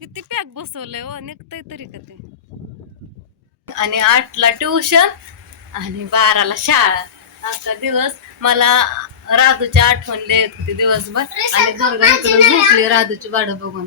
किती पॅक बसवलंय हो, निघतंय तरी का ते. आणि 8ला ट्युशन आणि 12ला शाळा. अख्खा दिवस मला राधूची आठवण येत होती दिवसभर. आणि दुर्गा इकडे झोपली राधूची वाट बघून.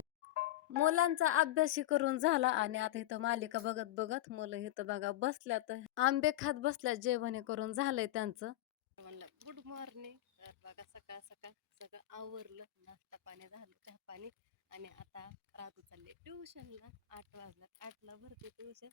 मुलांचा अभ्यास करून झाला आणि आता इथं मालिका बघत बघत मुलं इथं बघा बसल्यात, आंबे खात बसल्यात. जेवण करून झालंय त्यांचं. म्हणलं गुड मॉर्निंग. तर बघा सकाळ सकाळ सगळं आवरलं, नाश्ता पाणी झालं, चहा पाणी. आणि आता राधू चालले ट्युशनला. 8 वाजल्यात, 8ला भरते ट्युशन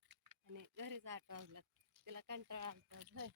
आणि घरीच 8 वाजल्यात. तिला कंटाळा आलता,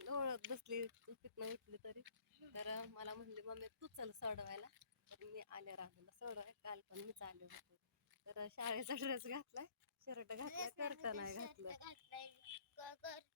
लोळत बसली झोपेतनं उठली तरी. तर मला म्हणली मम्मी तू चल सोडवायला. तर मी आले राधूला सोडवाय. काल पण मीच आले होते. तर शाळेचा ड्रेस घातलाय, शर्ट घातलाय, कर्ट नाही घातलं.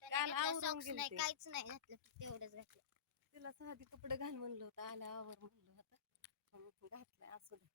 काल आवरून गेलते, काहीच नाही घातलं, फक्त एवढंच घातलं. तिला साधी कपडे घाल म्हणलं होतं, आल्या आवर म्हणलं होतं, घातलाय. असू दे,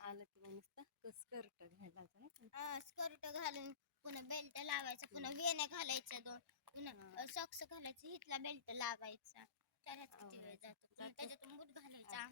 आलं की मग नुसतं स्कर्ट घ्यायला जाय. स्कर्ट घालून पुन्हा बेल्ट लावायचा, पुन्हा वेण्या घालायच्या 2, पुन्हा सॉक्स घालायचं, हिथला बेल्ट लावायचा. त्याला किती वेळ जातो, त्याच्यातून बूट घालायचा.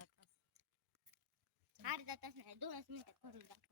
अर्धा तास नाही, 2च मिनिटात करून दाखवतो.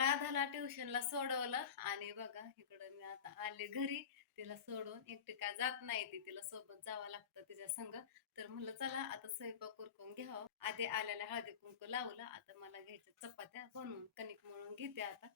राधाला ट्युशनला सोडवलं आणि बघा इकडं मी आता आले घरी. तिला सोडून एकटी काय जात नाही, ती तिला सोबत जावं लागतं तिच्या संग. तर म्हणलं चला आता स्वयंपाक उरकून घ्यावं. आधी आल्याला हळदी कुंकू लावलं, आता मला घ्यायच्या चपात्या बनवून कणिक मळून घेते आता.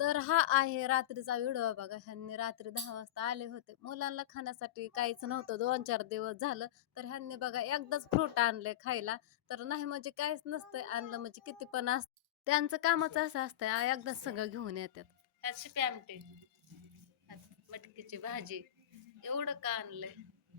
तर हा आहे रात्रीचा व्हिडिओ बघा. ह्यांनी रात्री 10 वाजता आले होते. मुलांना खाण्यासाठी काहीच नव्हतं, 2-4 दिवस झालं. तर ह्यांनी बघा एकदाच फ्रूट आणले खायला. तर नाही म्हणजे काहीच नसतंय, आणलं म्हणजे किती पण असतं. त्यांचं कामच असं असतंय, एकदाच सगळं घेऊन येतात. ह्यात शिपी आमटी, मटकीची भाजी, एवढं का आणलंय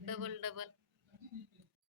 डबल डबल.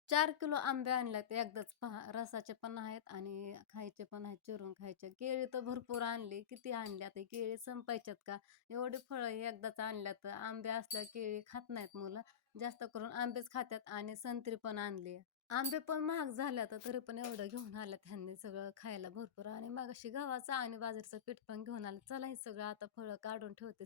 4 किलो आंबे आणल्यात एकदाच. पहा, रसाचे पण आहेत आणि खायचे पण आहेत, चिरून खायचे. केळी तर भरपूर आणली. किती आणल्यात केळी, संपायच्यात का? एवढी फळं एकदाच आणल्यात. आंबे असल्यावर केळी खात नाहीत मुलं, जास्त करून आंबेच खात्यात. आणि संत्री पण आणली. आंबे पण महाग झाल्यात, तरी पण एवढं घेऊन आल्यात ह्यांनी सगळं खायला भरपूर. आणि मगाशी गव्हाचं आणि बाजरीचं पीठ पण घेऊन आलं. चला हे सगळं आता फळं काढून ठेवते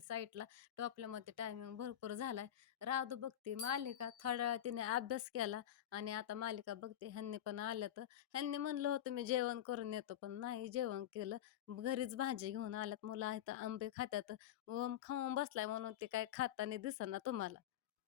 साईडला. टोपल्यामध्ये टायमिंग भरपूर झालाय. राधू बघते मालिका, थोड्या वेळा तिने अभ्यास केला आणि आता मालिका बघते. ह्यांनी पण आल्या. तर ह्यांनी म्हणलं होतं मी जेवण करून येतो, पण नाही जेवण केलं. घरीच भाजी घेऊन आल्यात. मुलं आहेत आंबे खात्यात. ओम खाऊन बसलाय म्हणून ते काय खाताना दिसना तुम्हाला.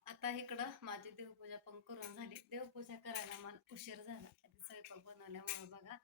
आता इकडं माझी देवपूजा पण करून झाली. देवपूजा करायला मला उशीर झाला, स्वयंपाक बनवल्यामुळे बघा.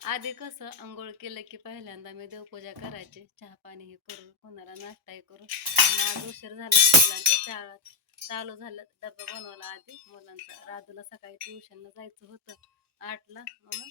आधी कसं आंघोळ केलं की पहिल्यांदा मी देवपूजा करायची, चहा पाणी हे करून, कोणाला नाश्ताही करून. आणि आज उशीर झाला, मुलांच्या शाळा चालू झालं. डबा बनवला आधी मुलांचा. राधूला सकाळी ट्युशनला जायचं होतं 8ला, म्हणून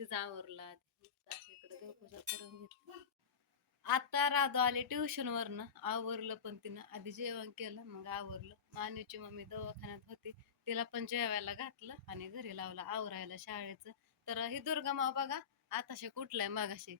तिचं आवरलं आधी. इकडे देवपूजा करून घेतली. आता राधू आली ट्युशन वरनं, आवरलं पण तिनं. आधी जेवण केलं मग आवरलं. मानूची मम्मी दवाखान्यात होती, तिला पण जेवायला घातलं आणि घरी लावला आवरायला शाळेचं. तर ही दुर्गा माव बघा आताशी कुठलाय, मागाशी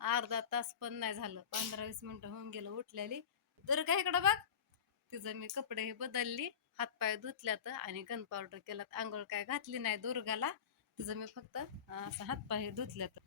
अर्धा तास पण नाही झालं, 15-20 मिनिटं होऊन गेलं उठलेली. दुर्गा इकडं बघ. तिचं मी कपडे हे बदलली, हातपाय धुतल्यात आणि गन पावडर केलात. आंघोळ काय घातली नाही दुर्गाला. तिचं मी फक्त असं हातपाय धुतल्यात.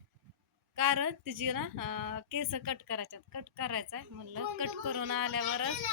कारण तिची ना केस कट करायच्यात, कट करायचंय म्हणलं. कट करून आल्यावरच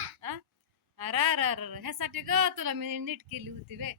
ह्यासाठी ग तुला मी नीट केली होती वे,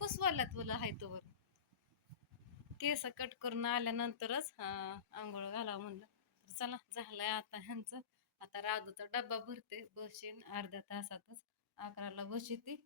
पुसवाल्यात तुला हाय तोवर. केस कट करून आल्यानंतरच आंघोळ घालावं म्हणलं. चला झालंय आता ह्यांचं. आता राधूचा डब्बा भरते, बसेन अर्ध्या तासातच. 11ला बस येते.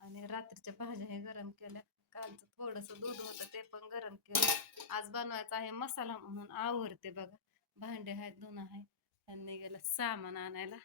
आणि रात्रीच्या भाज्या हे गरम केल्या. कालचं थोडंसं दूध होतं ते पण गरम केलं. आज बनवायचा आहे मसाला म्हणून आवरते बघा. भांडे आहेत, धुणं आहे. त्यांनी गेलं सामान आणायला.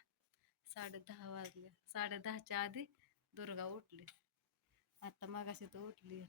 10:30 वाजले. 10:30च्या आधी दुर्गा उठली. आता मगाशी तर उठली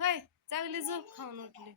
होय, चांगली झोप खाऊन उठली.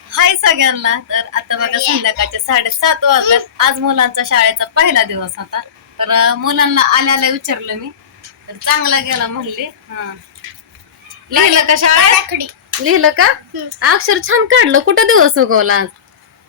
हाय सगळ्यांना. तर आता बघा संध्याकाळचे 7:30 वाजल्यात. आज मुलांचा शाळेचा पहिला दिवस होता. तर मुलांना आल्याला विचारलं मी, तर चांगला गेला म्हणले. लिहिलं का शाळेत? लिहिलं का? अक्षर छान काढलं. कुठं दिवस उगवला आज?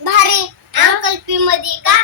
भारी. अंकल पी मध्ये का?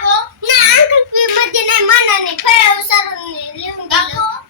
नाही, अंकल पी मध्ये नाही, मनाने फळा उसारून लिहून दिलं.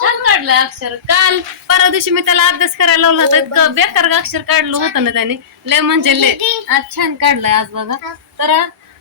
छान काढलं अक्षर. काल परवा दिवशी मी त्याला अभ्यास करायला लावला होता, इतकं बेकार अक्षर काढलं होतं ना त्याने. लय म्हणजे लय. आज छान काढलंय आज बघा. तर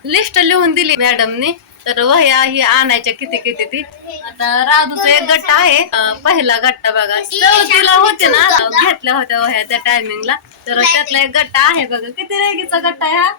लिस्ट लिहून दिली मॅडमने. तर वह्या ही आणायच्या किती किती ती. आता राधूचा एक गट्टा आहे, पहिला गट्टा बघा चौथीला होते ना, घेतल्या होत्या वह्या त्या टायमिंगला. तर त्यातला एक गट्टा आहे बघा. किती रेगीचा गट्टा आहे हा?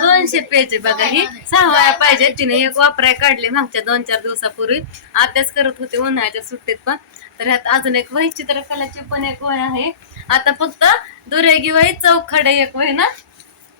200 पेज आहे बघा. ही 6 वह्या पाहिजे. तिने एक वापराय काढली मागच्या 2-4 दिवसापूर्वी. अभ्यास करत होते उन्हाळ्याच्या सुट्टीत पण. तर ह्यात अजून एक वही चित्रकलाची पण एक वही आहे. आता फक्त दुरेगी वही, चौखडे एक वही ना,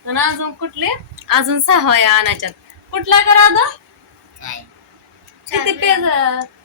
आणि अजून कुठले, अजून 6 वह्या आणायच्यात. कुठला करा अगं? किती पेज,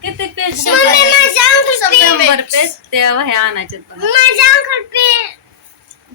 किती पेज? 100 पेज त्या वह्या आणायच्यात बघा.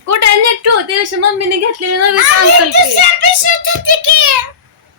कुठे नीट ठेव, ते दिवशी मम्मीने घेतलेली नवी अंकल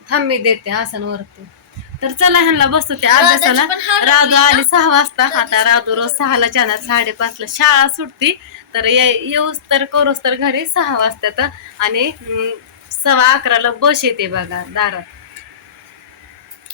थांब मी देते आसनवरती. तर चला ह्यांना बसतो त्या अभ्यासाला. राधू आली 6 वाजता. आता राधू रोज 6ला जाणार, 5:30ला शाळा सुटती. तर येऊस तर करूस तर घरी 6 वाजतात. आणि 11:15ला बस येते बघा दारात,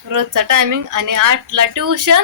रोजचा टायमिंग. आणि 8ला ट्युशन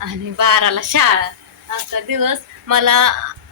आणि 12ला शाळा. आजचा दिवस मला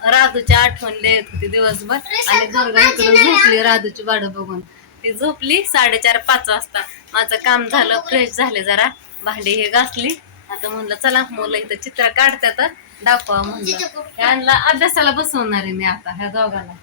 राधूची आठवण येत होती दिवसभर. आणि दुर्गा इकडून झोपली राधूची वाट बघून. ती झोपली 4:30-5 वाजता. माझं काम झालं, फ्रेश झाले, जरा भांडी हे घासली. आता म्हणलं चला मुलं इथं चित्र काढतात, दाखवा म्हणलं. यांना अभ्यासाला बसवणार आहे मी आता, ह्या दोघाला.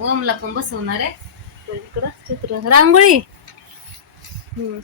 ओमला पण बसवणार आहे. तर इकडं चित्र रांगोळी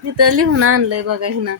इथं लिहून आणलंय बघा हिनं.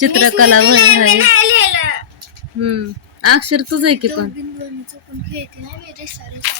चित्रकला वही. अक्षर तुझं आहे की पण.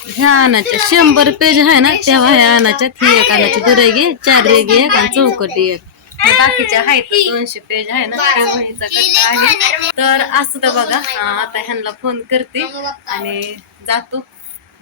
ह्या आणायच्या 100 पेज आहे ना, त्या वह्या आणायच्या. ही एक आणायची, दुरेगी 4 रेगी एक आणि चौकटी एक. बाकीच्या आहेत 200 पेज आहे ना, त्या वहीचा कट्टा आहे. तर असं तर बघा. आता ह्यांना फोन करते आणि जातो.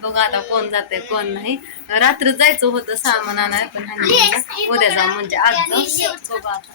बघा आता कोण जाते कोण नाही. रात्री जायचं होतं सामान आणायला, पण ह्यांनी उद्या जाऊ म्हणजे आज जाऊ. बघा आता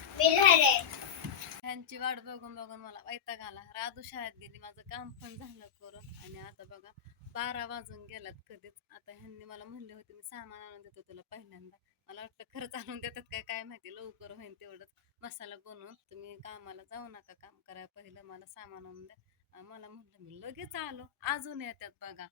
ह्यांची वाट बघून बघून मला वैताग आला. राधू शाळेत गेली, माझं काम पण झालं करून. आणि आता बघा 12 वाजून गेलात कधीच. आता ह्यांनी मला म्हणले होते मी सामान आणून देतो तुला पहिल्यांदा. मला वाटतं खरंच आणून देतात काय काय माहिती. लवकर होईल तेवढंच मसाला बनवून. तुम्ही कामाला जाऊ नका, काम करायला पहिलं मला सामान आणून द्या. मला म्हटलं मी लगेच आलो, अजून येतात बघा.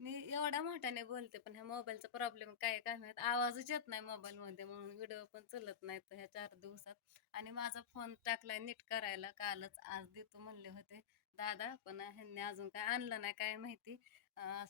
मी एवढ्या मोठ्याने बोलते, पण ह्या मोबाईलचा प्रॉब्लेम काय काय माहित, आवाजच येत नाही मोबाईल मध्ये, म्हणून व्हिडिओ पण चलत नाहीत ह्या 4 दिवसात. आणि माझा फोन टाकलाय नीट करायला कालच, आज देतो म्हणले होते दादा, पण ह्यांनी अजून काय आणलं नाही काय माहिती.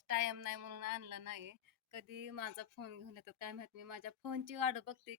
टाइम नाही म्हणून आणलं नाही. कधी माझा फोन घेऊन येतात काय माहित. मी माझ्या फोनची वाट बघते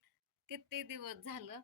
किती दिवस झालं.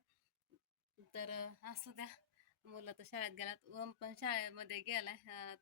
तर असू द्या. मुलं तर शाळेत गेलात, ओम पण शाळेमध्ये गेलाय.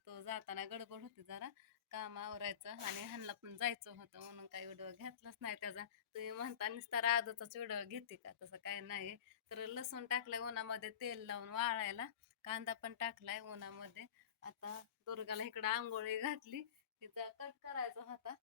तो जाताना गडबड होती जरा, काम आवरायचं आणि ह्यांना पण जायचं होतं म्हणून काही व्हिडिओ घेतलाच नाही त्याचा. तुम्ही म्हणता नुसता राधूचाच व्हिडिओ घेते का, तसं काय नाही. तर लसूण टाकलाय उन्हामध्ये तेल लावून वाळायला, कांदा पण टाकलाय उन्हामध्ये. आता दुर्गाला इकडं आंघोळी घातली, तिचा कट करायचा होता,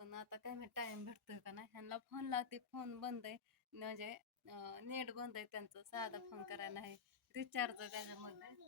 पण आता काय मी टाइम भेटतोय का नाही. ह्यांना फोन लावते, फोन बंद आहे, म्हणजे नेट बंद आहे त्यांचं, साधा फोन करायला आहे, रिचार्ज त्याच्यामध्ये.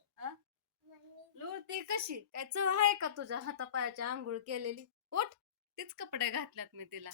लोळती कशी काय, चव आहे का तुझ्या हातापायाची आंघोळ केलेली? उठ, तीच कपडे घातल्यात मी तिला.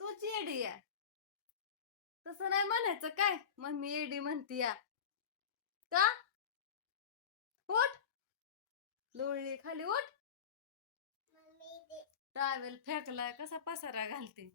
तूच येडी आहे, तसं नाही म्हणायचं काय, मम्मी एडी म्हणती या का. उठ, लोळली खाली, उठ. ट्रॅव्हल फेकलाय, कसा पसारा घालते.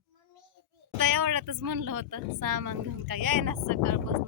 आता एवढ्यातच म्हणलं होतं सामान घेऊन काय याय ना सकाळपासून.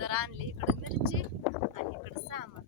तर आणली इकडं मिरची आणि इकडं सामान.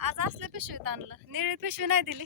आज असल्या पिशवीत आणलं, निळी पिशवी नाही दिली,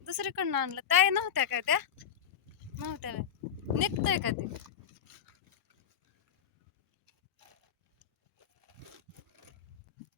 दुसरीकडनं आणलं. ताई नव्हत्या काय त्या, नव्हत्या निघतंय का ते.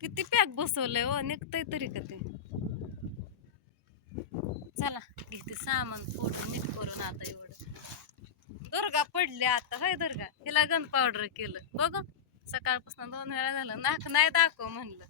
किती पॅक बसवलंय हो, निघतंय तरी का ते. चला घेते सामान फोडून नीट करून. आता एवढं दुर्गा पडली आता, होय दुर्गा, हिला गन पावडर केलं बघ. सकाळपासून 2 वेळा झालं, नाक नाही दाखव म्हणलं.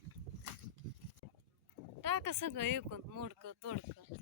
टाका सगळं एकूण, मोडकं तोडकं.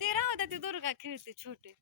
ते राहू द्या, ती दुर्गा खेळते छोटी,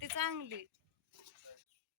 ती चांगली.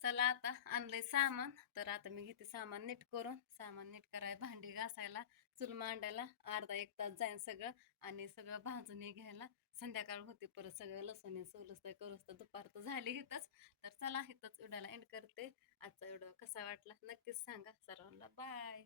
चला आता आणलंय सामान, तर आता मी घेते सामान नीट करून. सामान नीट कराय, भांडी घासायला, चूल मांडायला अर्धा 1 तास जाईन सगळं. आणि सगळं भाजून घ्यायला संध्याकाळ होते परत. सगळं लसूण सोलूस तर करूस तर दुपार तर झाली इथंच. तर चला इथंच व्हिडिओला एंड करते. आजचा व्हिडिओ कसा वाटला नक्कीच सांगा. सर्वांना बाय.